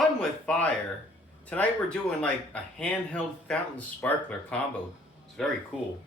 fun with fire. Tonight we're doing like a handheld fountain sparkler combo. It's very cool.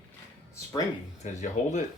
Springy because you hold it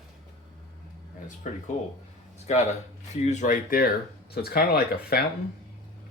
and it's pretty cool. It's got a fuse right there, so it's kind of like a fountain,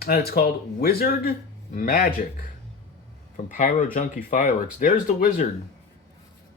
and it's called Wizard Magic from Pyro Junkie Fireworks. There's the wizard.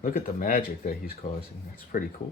Look at the magic that he's causing. That's pretty cool.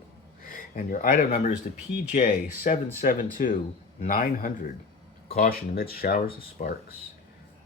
And your item number is the PJ772900. Caution amidst showers of sparks.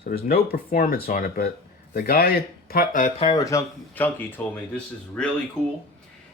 So there's no performance on it, but the guy at Pyro Junkie told me this is really cool.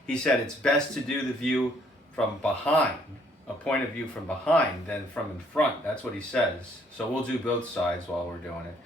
He said it's best to do the view from behind, a point of view from behind than from in front. That's what he says. So we'll do both sides while we're doing it.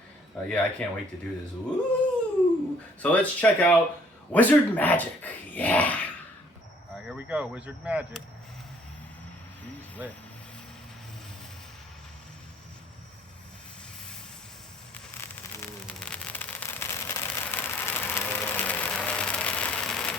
Yeah, I can't wait to do this. Woo! So let's check out Wizard Magic. Yeah! All right, here we go. Wizard Magic. He's lit.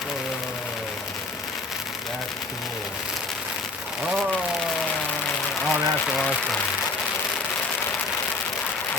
Whoa, that's cool. Oh, that's awesome.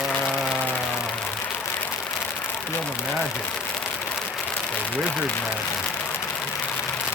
Wow. Feel the magic. The wizard magic.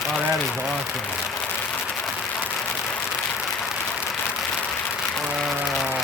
Oh, that is awesome. Wow.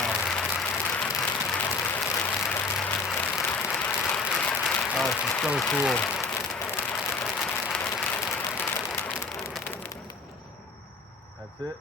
Oh, this is so cool. That's it.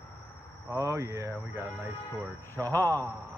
Oh yeah, we got a nice torch. Ha ha!